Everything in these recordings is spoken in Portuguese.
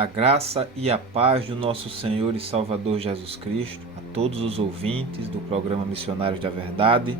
A graça e a paz do nosso Senhor e Salvador Jesus Cristo, a todos os ouvintes do programa Missionários da Verdade.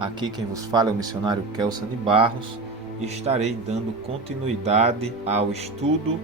Aqui quem vos fala é o missionário Kelson de Barros e estarei dando continuidade ao estudo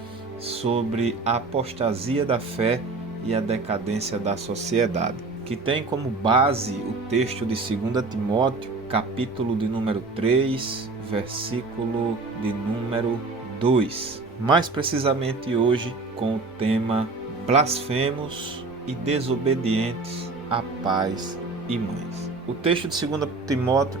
sobre a apostasia da fé e a decadência da sociedade, que tem como base o texto de 2 Timóteo, capítulo de número 3, versículo de número 2. Mais precisamente hoje com o tema blasfemos e desobedientes a pais e mães. O texto de 2 Timóteo,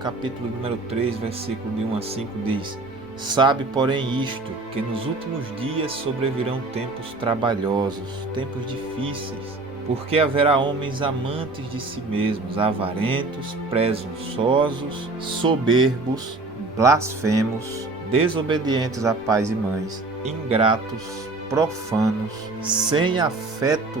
capítulo número 3, versículo de 1 a 5 diz: Sabe, porém, isto, que nos últimos dias sobrevirão tempos trabalhosos, tempos difíceis, porque haverá homens amantes de si mesmos, avarentos, presunçosos, soberbos, blasfemos, desobedientes a pais e mães, ingratos, profanos, sem afeto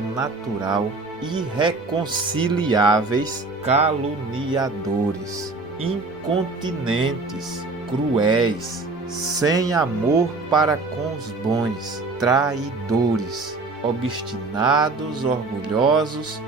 natural, irreconciliáveis, caluniadores, incontinentes, cruéis, sem amor para com os bons, traidores, obstinados, orgulhosos,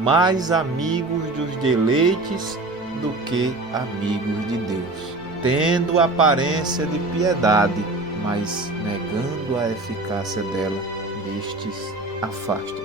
mais amigos dos deleites do que amigos de Deus, tendo aparência de piedade, mas negando a eficácia dela, destes afasta-te.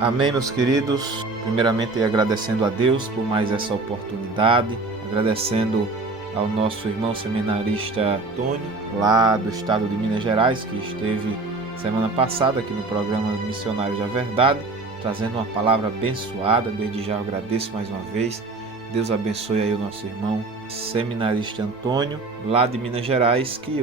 Amém, meus queridos. Primeiramente, agradecendo a Deus por mais essa oportunidade, agradecendo ao nosso irmão seminarista Antônio, lá do estado de Minas Gerais, que esteve semana passada aqui no programa Missionários da Verdade, trazendo uma palavra abençoada. Desde já eu agradeço mais uma vez. Deus abençoe aí o nosso irmão seminarista Antônio, lá de Minas Gerais, que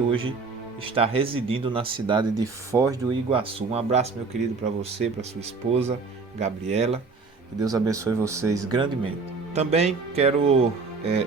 hoje está residindo na cidade de Foz do Iguaçu. Um abraço, meu querido, para você, para sua esposa, Gabriela. Que Deus abençoe vocês grandemente. Também quero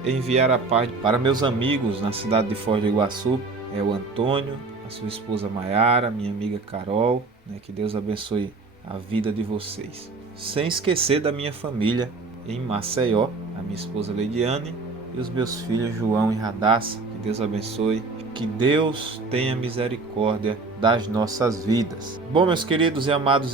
enviar a paz para meus amigos na cidade de Foz do Iguaçu, o Antônio, a sua esposa Maiara, minha amiga Carol, que Deus abençoe a vida de vocês. Sem esquecer da minha família em Maceió, a minha esposa Leidiane e os meus filhos João e Radassa. Que Deus abençoe, que Deus tenha misericórdia das nossas vidas. Bom, meus queridos e amados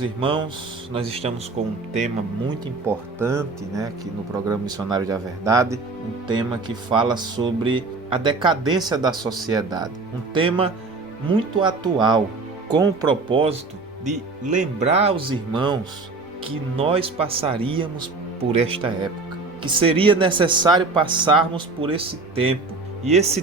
irmãos, nós estamos com um tema muito importante, aqui no programa Missionário da Verdade, um tema que fala sobre a decadência da sociedade, um tema muito atual, com o propósito de lembrar aos irmãos que nós passaríamos por esta época, que seria necessário passarmos por esse tempo, e esse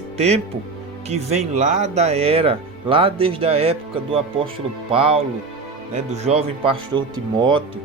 tempo que vem lá desde a época do apóstolo Paulo, do jovem pastor Timóteo,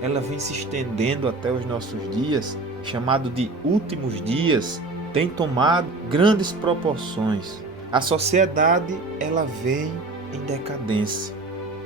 ela vem se estendendo até os nossos dias, chamado de últimos dias, tem tomado grandes proporções. A sociedade, ela vem em decadência,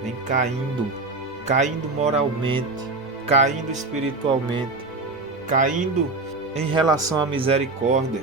vem caindo moralmente, caindo espiritualmente, caindo em relação à misericórdia,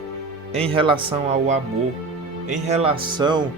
em relação ao amor, em relação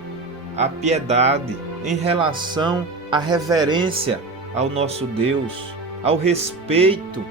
à piedade, em relação à reverência ao nosso Deus, ao respeito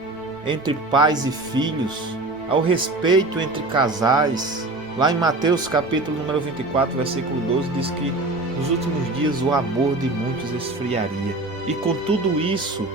entre pais e filhos, ao respeito entre casais. Lá em Mateus capítulo número 24, versículo 12, diz que nos últimos dias o amor de muitos esfriaria. E com tudo isso,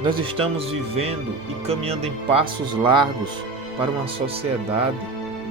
nós estamos vivendo e caminhando em passos largos para uma sociedade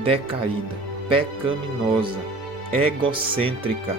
decaída, pecaminosa, egocêntrica,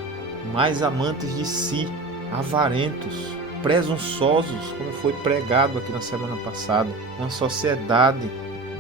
mais amantes de si, avarentos, presunçosos, como foi pregado aqui na semana passada. Uma sociedade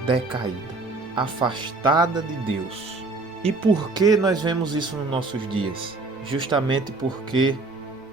decaída, afastada de Deus. E por que nós vemos isso nos nossos dias? Justamente porque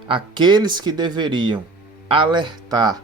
aqueles que deveriam alertar,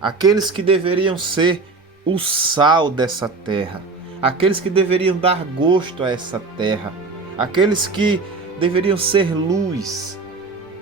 aqueles que deveriam ser o sal dessa terra, aqueles que deveriam dar gosto a essa terra, aqueles que deveriam ser luz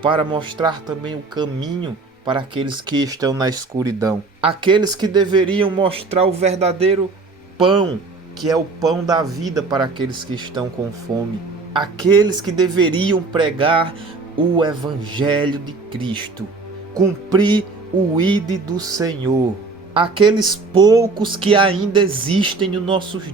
para mostrar também o caminho para aqueles que estão na escuridão, aqueles que deveriam mostrar o verdadeiro pão, que é o pão da vida para aqueles que estão com fome, aqueles que deveriam pregar o Evangelho de Cristo, cumprir o ide do Senhor, aqueles poucos que ainda existem nos nossos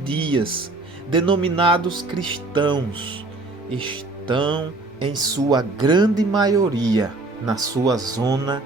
dias, denominados cristãos, estão, em sua grande maioria, na sua zona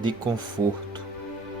de conforto.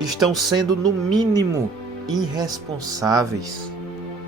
Estão sendo, no mínimo, irresponsáveis.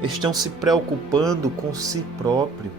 Estão se preocupando com si próprio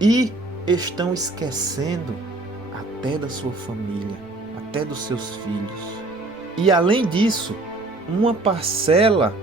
e estão esquecendo até da sua família, até dos seus filhos. E além disso, uma parcela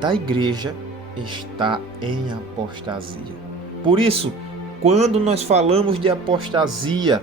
da igreja está em apostasia. Por isso, quando nós falamos de apostasia,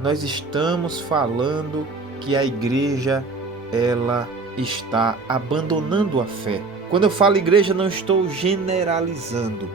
nós estamos falando que a igreja ela está abandonando a fé. Quando eu falo igreja, não estou generalizando.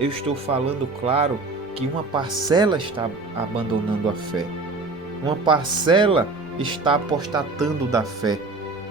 Eu estou falando, claro, que uma parcela está abandonando a fé. Uma parcela está apostatando da fé.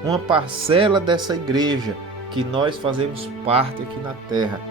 Uma parcela dessa igreja, que nós fazemos parte aqui na terra,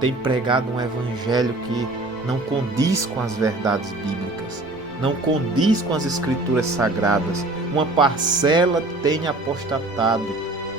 tem pregado um evangelho que não condiz com as verdades bíblicas, não condiz com as escrituras sagradas. Uma parcela tem apostatado,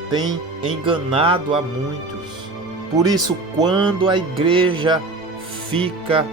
tem enganado a muitos. Por isso, quando a igreja fica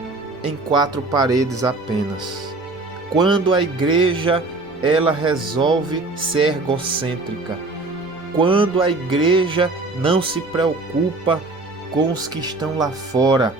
em quatro paredes apenas, quando a igreja ela resolve ser egocêntrica, quando a igreja não se preocupa com os que estão lá fora,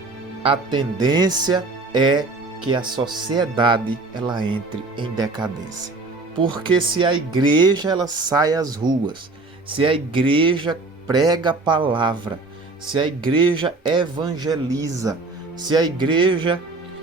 a tendência é que a sociedade ela entre em decadência. Porque se a igreja ela sai às ruas, se a igreja prega a palavra, se a igreja evangeliza, se a igreja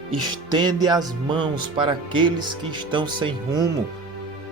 estende as mãos para aqueles que estão sem rumo,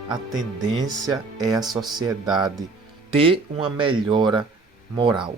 a tendência é a sociedade ter uma melhora moral.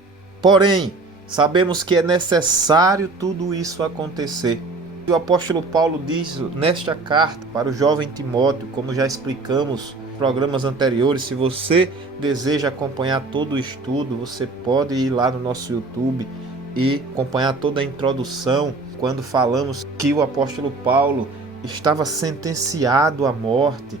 Porém, sabemos que é necessário tudo isso acontecer. O apóstolo Paulo diz nesta carta para o jovem Timóteo, como já explicamos em programas anteriores. Se você deseja acompanhar todo o estudo, você pode ir lá no nosso YouTube e acompanhar toda a introdução, quando falamos que o apóstolo Paulo estava sentenciado à morte,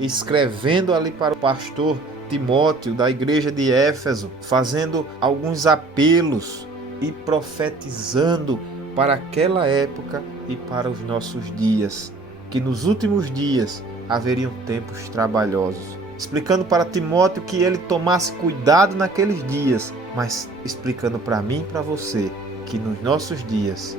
escrevendo ali para o pastor Timóteo da igreja de Éfeso, fazendo alguns apelos e profetizando para aquela época e para os nossos dias, que nos últimos dias haveriam tempos trabalhosos, explicando para Timóteo que ele tomasse cuidado naqueles dias, mas explicando para mim e para você que nos nossos dias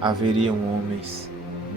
haveriam homens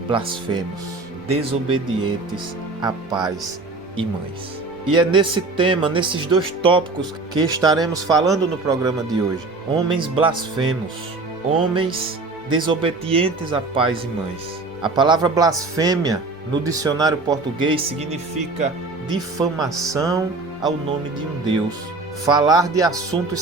blasfemos, desobedientes a pais e mães. E é nesse tema, nesses dois tópicos que estaremos falando no programa de hoje. Homens blasfemos, homens desobedientes a pais e mães. A palavra blasfêmia no dicionário português significa difamação ao nome de um Deus, falar de assuntos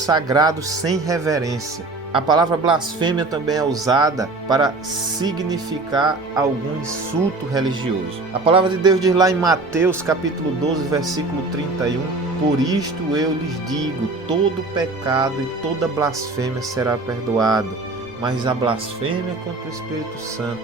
sagrados sem reverência. A palavra blasfêmia também é usada para significar algum insulto religioso. A palavra de Deus diz lá em Mateus capítulo 12, versículo 31: por isto eu lhes digo, todo pecado e toda blasfêmia será perdoado, mas a blasfêmia contra o Espírito Santo,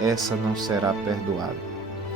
essa não será perdoada.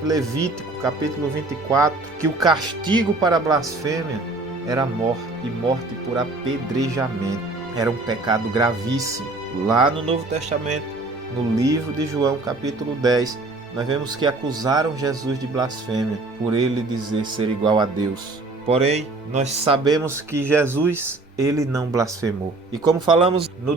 Levítico capítulo 24, que o castigo para a blasfêmia era morte, e morte por apedrejamento. Era um pecado gravíssimo. Lá no Novo Testamento, no livro de João capítulo 10, nós vemos que acusaram Jesus de blasfêmia por ele dizer ser igual a Deus. Porém, nós sabemos que Jesus, ele não blasfemou. E como falamos no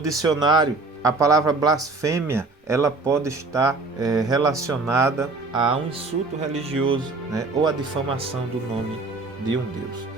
dicionário, a palavra blasfêmia, ela pode estar relacionada a um insulto religioso, né? Ou a difamação do nome de um Deus.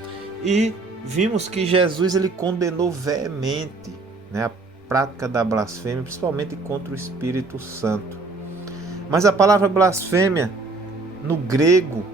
E vimos que Jesus ele condenou veemente, né, a prática da blasfêmia, principalmente contra o Espírito Santo. Mas a palavra blasfêmia, no grego,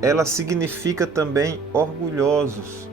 ela significa também orgulhosos,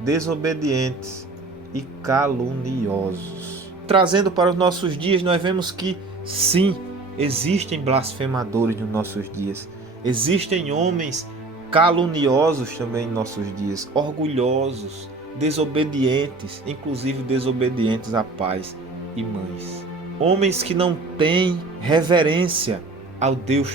desobedientes e caluniosos. Trazendo para os nossos dias, nós vemos que sim, existem blasfemadores nos nossos dias. Existem homens caluniosos também em nossos dias, orgulhosos, desobedientes, inclusive desobedientes a pais e mães. Homens que não têm reverência ao Deus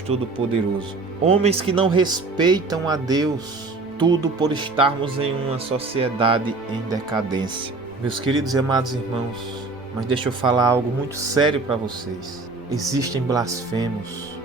Todo-Poderoso. Homens que não respeitam a Deus, tudo por estarmos em uma sociedade em decadência. Meus queridos e amados irmãos, mas deixa eu falar algo muito sério para vocês. Existem blasfemos,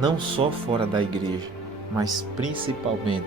não só fora da igreja. mas principalmente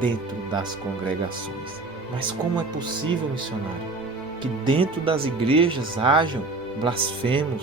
dentro das congregações. Mas como é possível, missionário, que dentro das igrejas hajam blasfemos,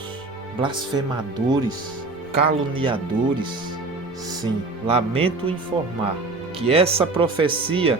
blasfemadores, caluniadores? Sim, lamento informar que essa profecia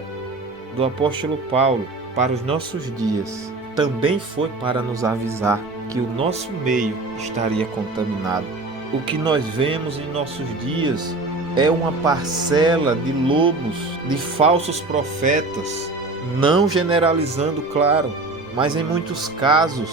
do apóstolo Paulo para os nossos dias também foi para nos avisar que o nosso meio estaria contaminado. O que nós vemos em nossos dias é uma parcela de lobos, de falsos profetas, não generalizando, claro, mas em muitos casos,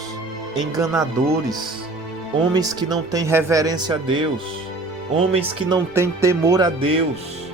enganadores, homens que não têm reverência a Deus, homens que não têm temor a Deus,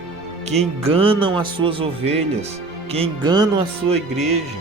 que enganam as suas ovelhas, que enganam a sua igreja,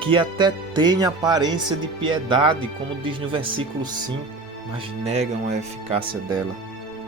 que até têm aparência de piedade, como diz no versículo 5, mas negam a eficácia dela.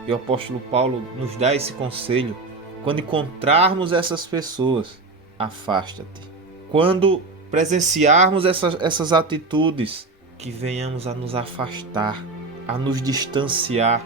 E o apóstolo Paulo nos dá esse conselho: quando encontrarmos essas pessoas, afasta-te. Quando presenciarmos essas atitudes, que venhamos a nos afastar, a nos distanciar,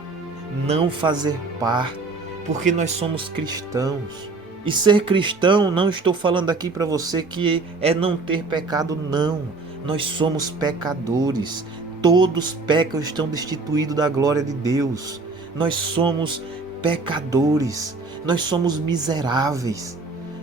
não fazer parte, porque nós somos cristãos. E ser cristão, não estou falando aqui para você que é não ter pecado, não. Nós somos pecadores. Todos pecam, estão destituídos da glória de Deus. Nós somos pecadores. Nós somos miseráveis.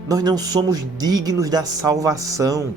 Nós não somos dignos da salvação,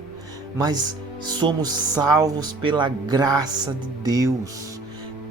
mas somos salvos pela graça de Deus,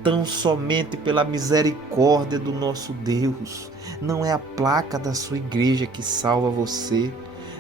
tão somente pela misericórdia do nosso Deus. Não é a placa da sua igreja que salva você,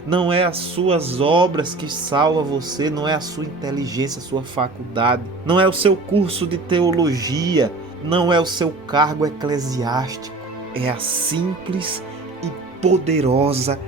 não é as suas obras que salva você, não é a sua inteligência, a sua faculdade, não é o seu curso de teologia, não é o seu cargo eclesiástico, é a simples e poderosa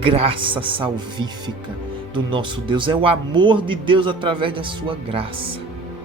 graça salvífica do nosso Deus. É o amor de Deus através da sua graça,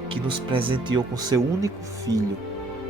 que nos presenteou com seu único Filho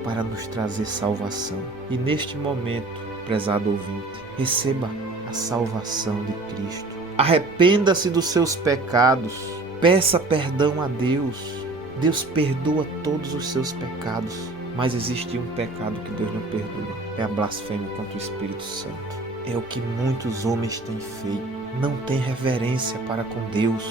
para nos trazer salvação. E neste momento, prezado ouvinte, receba a salvação de Cristo. Arrependa-se dos seus pecados, peça perdão a Deus. Deus perdoa todos os seus pecados, mas existe um pecado que Deus não perdoa: é a blasfêmia contra o Espírito Santo. É o que muitos homens têm feito. Não tem reverência para com Deus,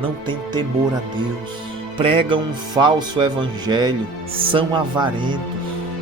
não tem temor a Deus, pregam um falso evangelho, são avarentos,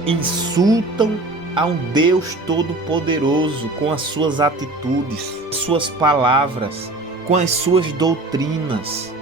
insultam a um Deus todo-poderoso com as suas atitudes, suas palavras, com as suas doutrinas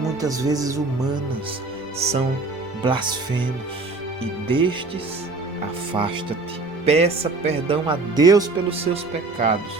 muitas vezes humanas. São blasfemos, e destes afasta-te. Peça perdão a Deus pelos seus pecados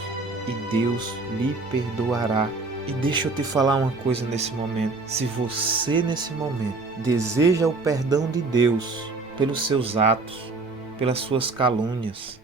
e Deus lhe perdoará. E deixa eu te falar uma coisa nesse momento: se você nesse momento deseja o perdão de Deus pelos seus atos, pelas suas calúnias,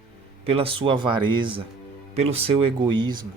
pela sua avareza, pelo seu egoísmo,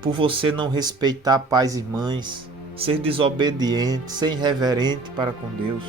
por você não respeitar pais e mães, ser desobediente, ser irreverente para com Deus,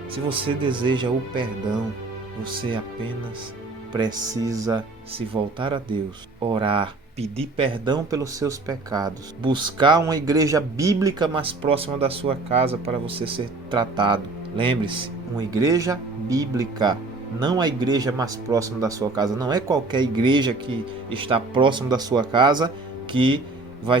se você deseja o perdão, você apenas precisa se voltar a Deus, orar, pedir perdão pelos seus pecados, buscar uma igreja bíblica mais próxima da sua casa para você ser tratado. Lembre-se, uma igreja bíblica, não a igreja mais próxima da sua casa. Não é qualquer igreja que está próximo da sua casa que vai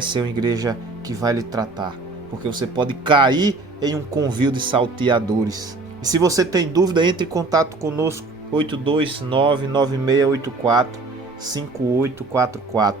ser uma igreja que vai lhe tratar, porque você pode cair em um convívio de salteadores. E se você tem dúvida, entre em contato conosco, 829-9684-5844.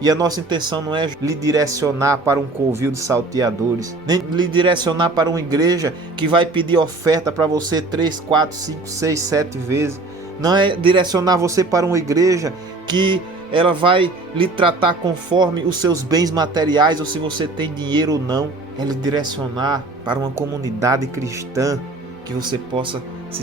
E a nossa intenção não é lhe direcionar para um covil de salteadores, nem lhe direcionar para uma igreja que vai pedir oferta para você 3, 4, 5, 6, 7 vezes. Não é direcionar você para uma igreja que ela vai lhe tratar conforme os seus bens materiais, ou se você tem dinheiro ou não. É lhe direcionar para uma comunidade cristã que você possa se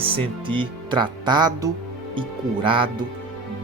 sentir tratado e curado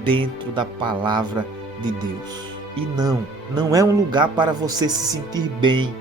dentro da palavra de Deus. E não é um lugar para você se sentir bem,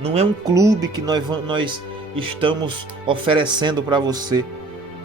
não é um clube que nós estamos oferecendo para você.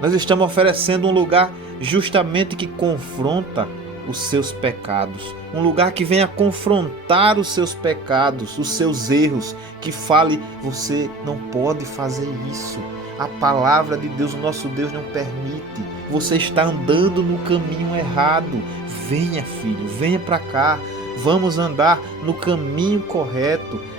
Nós estamos oferecendo um lugar justamente que confronta os seus pecados, um lugar que venha confrontar os seus pecados, os seus erros, que fale: você não pode fazer isso. A palavra de Deus, o nosso Deus, não permite. Você está andando no caminho errado. Venha, filho, venha para cá. Vamos andar no caminho correto,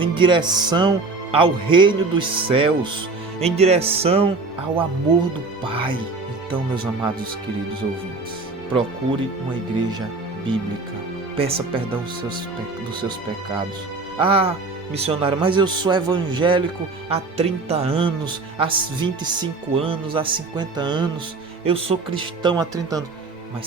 em direção ao reino dos céus, em direção ao amor do Pai. Então, meus amados queridos ouvintes, procure uma igreja bíblica. Peça perdão dos seus pecados. Ah, missionário, mas eu sou evangélico há 30 anos, há 25 anos, há 50 anos. Eu sou cristão há 30 anos. Mas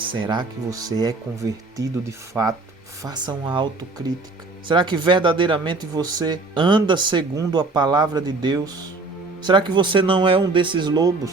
será que você é convertido de fato? Faça uma autocrítica. Será que verdadeiramente você anda segundo a palavra de Deus? Será que você não é um desses lobos?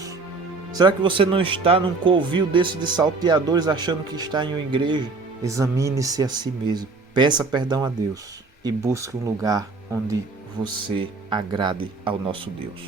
Será que você não está num covil desse de salteadores achando que está em uma igreja? Examine-se a si mesmo. Peça perdão a Deus e busque um lugar onde você agrade ao nosso Deus.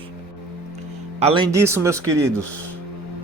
Além disso, meus queridos,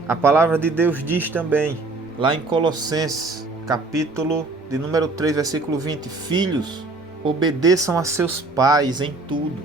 a palavra de Deus diz também, lá em Colossenses, capítulo de número 3, versículo 20, filhos, obedeçam a seus pais em tudo,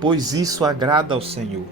pois isso agrada ao Senhor.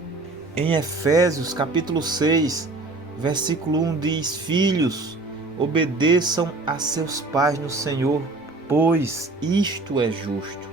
Em Efésios, capítulo 6, versículo 1 diz, filhos, obedeçam a seus pais no Senhor, pois isto é justo.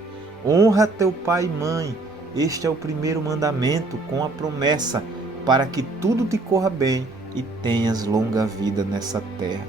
Honra teu pai e mãe, este é o primeiro mandamento com a promessa, para que tudo te corra bem e tenhas longa vida nessa terra.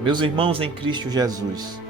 Meus irmãos em Cristo Jesus,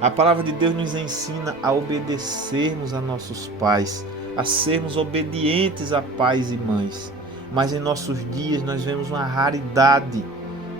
a palavra de Deus nos ensina a obedecermos a nossos pais, a sermos obedientes a pais e mães. Mas em nossos dias nós vemos uma raridade.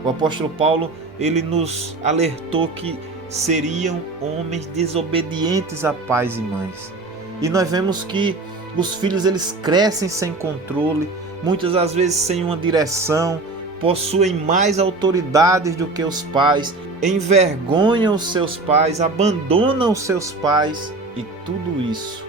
O apóstolo Paulo, ele nos alertou que seriam homens desobedientes a pais e mães. E nós vemos que os filhos, eles crescem sem controle, muitas das vezes sem uma direção, possuem mais autoridades do que os pais, envergonham os seus pais, abandonam os seus pais, e tudo isso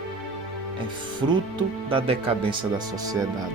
é fruto da decadência da sociedade.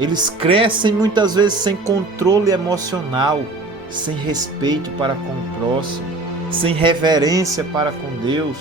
Eles crescem muitas vezes sem controle emocional, sem respeito para com o próximo, sem reverência para com Deus,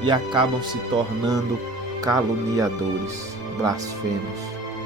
e acabam se tornando caluniadores, blasfemos,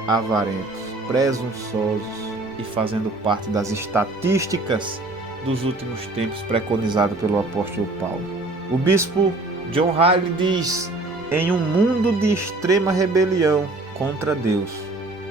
avarentos, presunçosos, e fazendo parte das estatísticas dos últimos tempos preconizado pelo apóstolo Paulo. O bispo John Riley diz, em um mundo de extrema rebelião contra Deus,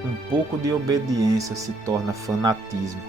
um pouco de obediência se torna fanatismo.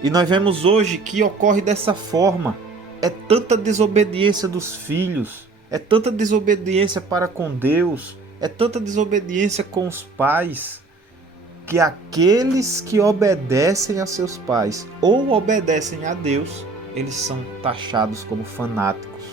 E nós vemos hoje que ocorre dessa forma. É tanta desobediência dos filhos, é tanta desobediência para com Deus, é tanta desobediência com os pais, que aqueles que obedecem a seus pais ou obedecem a Deus, eles são taxados como fanáticos.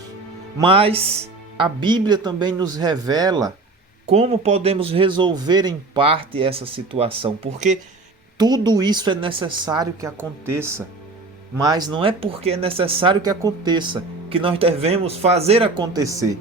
Mas a Bíblia também nos revela como podemos resolver em parte essa situação, porque tudo isso é necessário que aconteça, mas não é porque é necessário que aconteça que nós devemos fazer acontecer.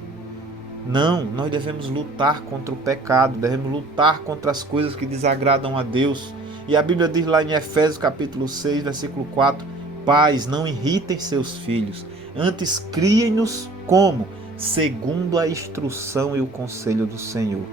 Não, nós devemos lutar contra o pecado, devemos lutar contra as coisas que desagradam a Deus. E a Bíblia diz lá em Efésios capítulo 6, versículo 4, pais, não irritem seus filhos, antes criem-nos como? Segundo a instrução e o conselho do Senhor.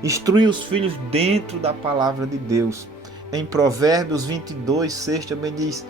Instrui os filhos dentro da palavra de Deus. Em Provérbios 22, 6 também diz,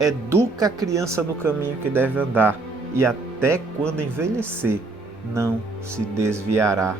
educa a criança no caminho que deve andar, e até quando envelhecer, não se desviará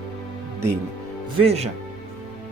dele. Veja,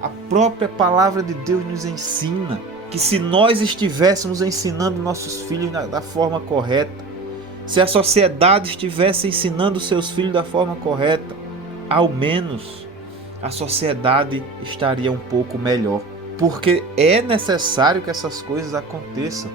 a própria palavra de Deus nos ensina que se nós estivéssemos ensinando nossos filhos da forma correta, se a sociedade estivesse ensinando seus filhos da forma correta, ao menos a sociedade estaria um pouco melhor. Porque é necessário que essas coisas aconteçam,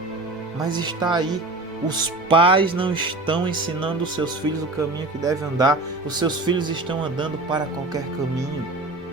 mas está aí. Os pais não estão ensinando os seus filhos o caminho que devem andar. Os seus filhos estão andando para qualquer caminho.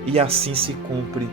E assim se cumpre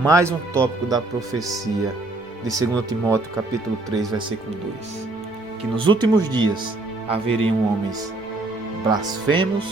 mais um tópico da profecia de 2 Timóteo capítulo 3, versículo 2. Que nos últimos dias haveriam homens blasfemos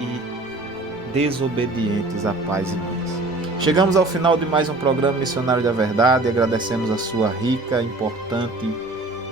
e desobedientes a pais e mães. Chegamos ao final de mais um programa Missionário da Verdade. Agradecemos a sua rica, importante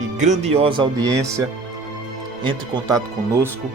e grandiosa audiência. entre em contato conosco,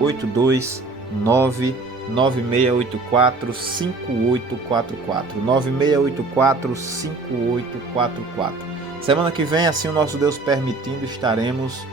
829-9684-5844, 9684-5844. Semana que vem, assim o nosso Deus permitindo, estaremos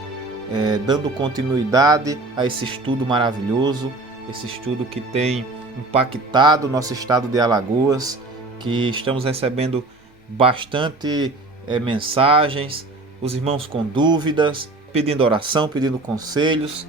dando continuidade a esse estudo maravilhoso, esse estudo que tem impactado o nosso estado de Alagoas, que estamos recebendo bastante mensagens, os irmãos com dúvidas, pedindo oração, pedindo conselhos,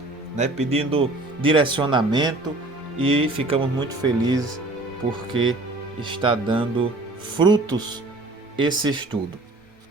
pedindo direcionamento, e ficamos muito felizes porque está dando frutos esse estudo.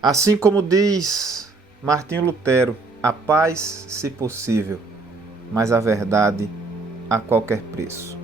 Assim como diz Martinho Lutero, a paz, se possível, mas a verdade a qualquer preço.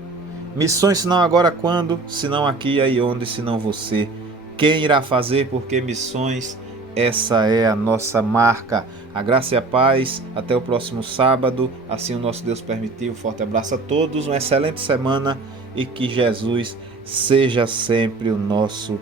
Missões senão agora quando? Senão aqui, aí onde, senão você. Quem irá fazer? Porque missões, essa é a nossa marca. A graça e a paz. Até o próximo sábado. Assim o nosso Deus permitir. Um forte abraço a todos. Uma excelente semana. E que Jesus seja sempre o nosso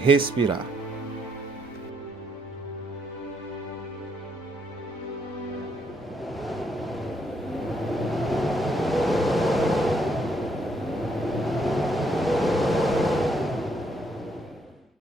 respirar.